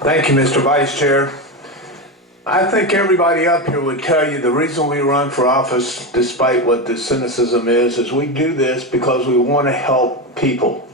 Thank you, Mr. Vice Chair. I think everybody up here would tell you the reason we run for office, despite what the cynicism is we do this because we want to help people.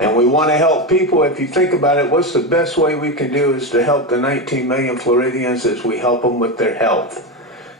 And we want to help people. If you think about it, what's the best way we can do is to help the 19 million Floridians is we help them with their health.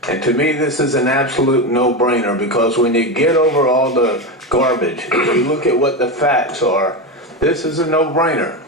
And to me, this is an absolute no-brainer because when you get over all the garbage, if you look at what the facts are, this is a no-brainer.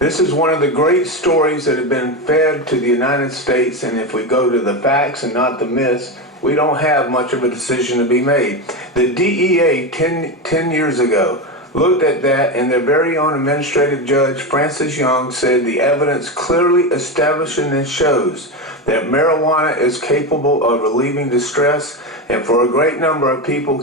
This is one of the great stories that have been fed to the United States, and if we go to the facts and not the myths, we don't have much of a decision to be made. The DEA 10 years ago looked at that, and their very own administrative judge, Francis Young, said the evidence clearly establishes and shows that marijuana is capable of relieving distress and for a great number of people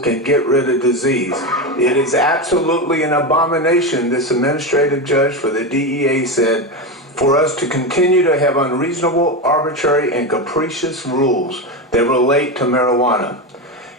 can get rid of disease. It is absolutely an abomination, this administrative judge for the DEA said, for us to continue to have unreasonable, arbitrary, and capricious rules that relate to marijuana.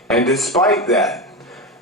And despite that,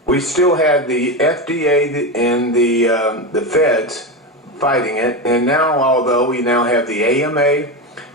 we still have the FDA and the feds fighting it. And now, although we now have the AMA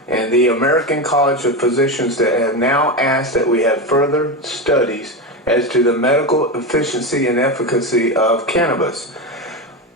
and the American College of Physicians that have now asked that we have further studies as to the medical efficiency and efficacy of cannabis.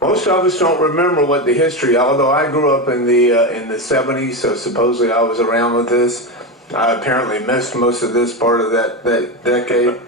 Most of us don't remember what the history, although I grew up in the 70s, so supposedly I was around with this. I apparently missed most of this part of that decade.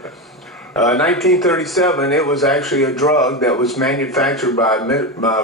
1937, it was actually a drug that was manufactured by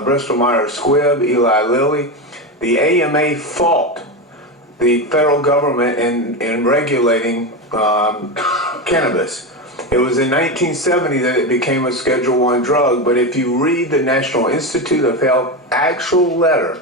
Bristol Myers Squibb, Eli Lilly. The AMA fought the federal government in regulating cannabis. It was in 1970 that it became a Schedule I drug, but if you read the National Institute of Health actual letter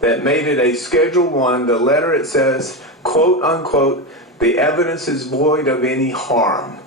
that made it a Schedule I, the letter it says, quote unquote, the evidence is void of any harm.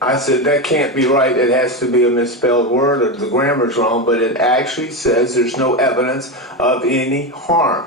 I said, that can't be right. It has to be a misspelled word or the grammar's wrong, but it actually says there's no evidence of any harm.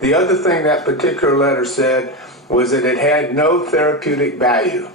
The other thing that particular letter said was that it had no therapeutic value.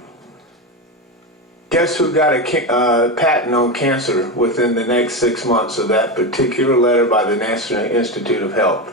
Guess who got a patent on cancer within the next 6 months of that particular letter by the National Institute of Health?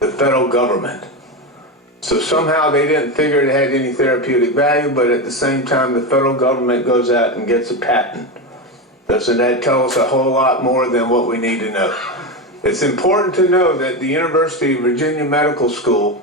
The federal government. So somehow they didn't figure it had any therapeutic value, but at the same time the federal government goes out and gets a patent. Doesn't that tell us a whole lot more than what we need to know? It's important to know that the University of Virginia Medical School,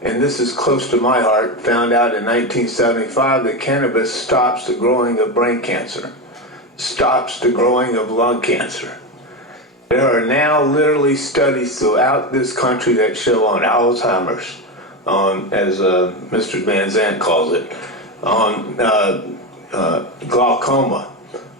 and this is close to my heart, found out in 1975 that cannabis stops the growing of brain cancer, stops the growing of lung cancer. There are now literally studies throughout this country that show on Alzheimer's, on, as Mr. Van Zant calls it, on glaucoma,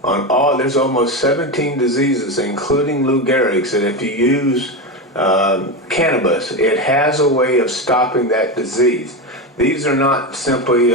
on all, there's almost 17 diseases, including Lou Gehrig's, that if you use cannabis, it has a way of stopping that disease. These are not simply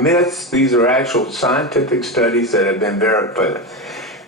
myths, these are actual scientific studies that have been verified.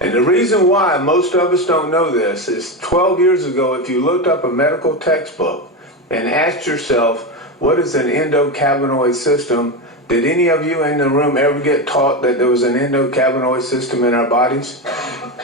And the reason why most of us don't know this is 12 years ago, if you looked up a medical textbook and asked yourself, what is an endocannabinoid system? Did any of you in the room ever get taught that there was an endocannabinoid system in our bodies?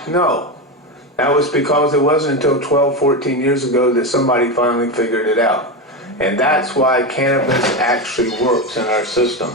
No. That was because it wasn't until 12, 14 years ago that somebody finally figured it out. And that's why cannabis actually works in our system.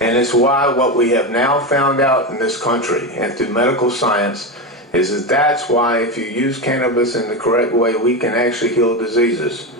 And it's why what we have now found out in this country and through medical science is that's why if you use cannabis in the correct way, we can actually heal diseases.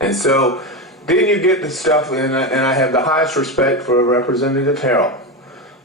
And so then you get the stuff, and I have the highest respect for Representative Harrell,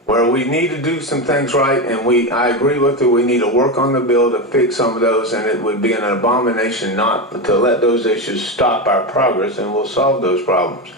where we need to do some things right, and I agree with her, we need to work on the bill to fix some of those, and it would be an abomination not to let those issues stop our progress, and we'll solve those problems.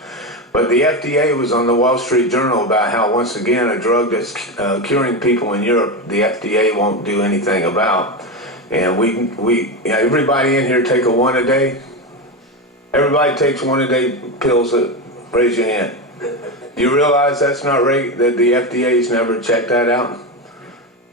But the FDA was on the Wall Street Journal about how, once again, a drug that's curing people in Europe, the FDA won't do anything about. And everybody in here take a one a day. Everybody takes one a day pills. Raise your hand. You realize that's not right, that the FDA's never checked that out?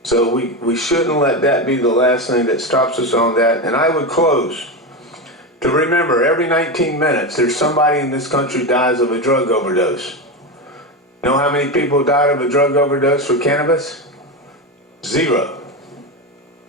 So we shouldn't let that be the last thing that stops us on that. And I would close to remember every 19 minutes there's somebody in this country dies of a drug overdose. Know how many people died of a drug overdose for cannabis? 0.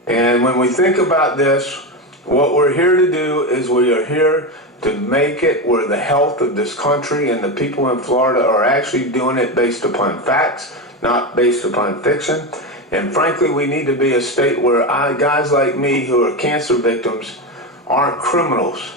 And when we think about this, What we're here to do is we are here to make it where the health of this country and the people in Florida are actually doing it based upon facts, not based upon fiction. And frankly, we need to be a state where guys like me who are cancer victims aren't criminals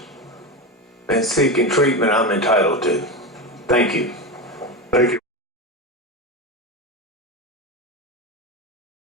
and seeking treatment I'm entitled to. Thank you. Thank you.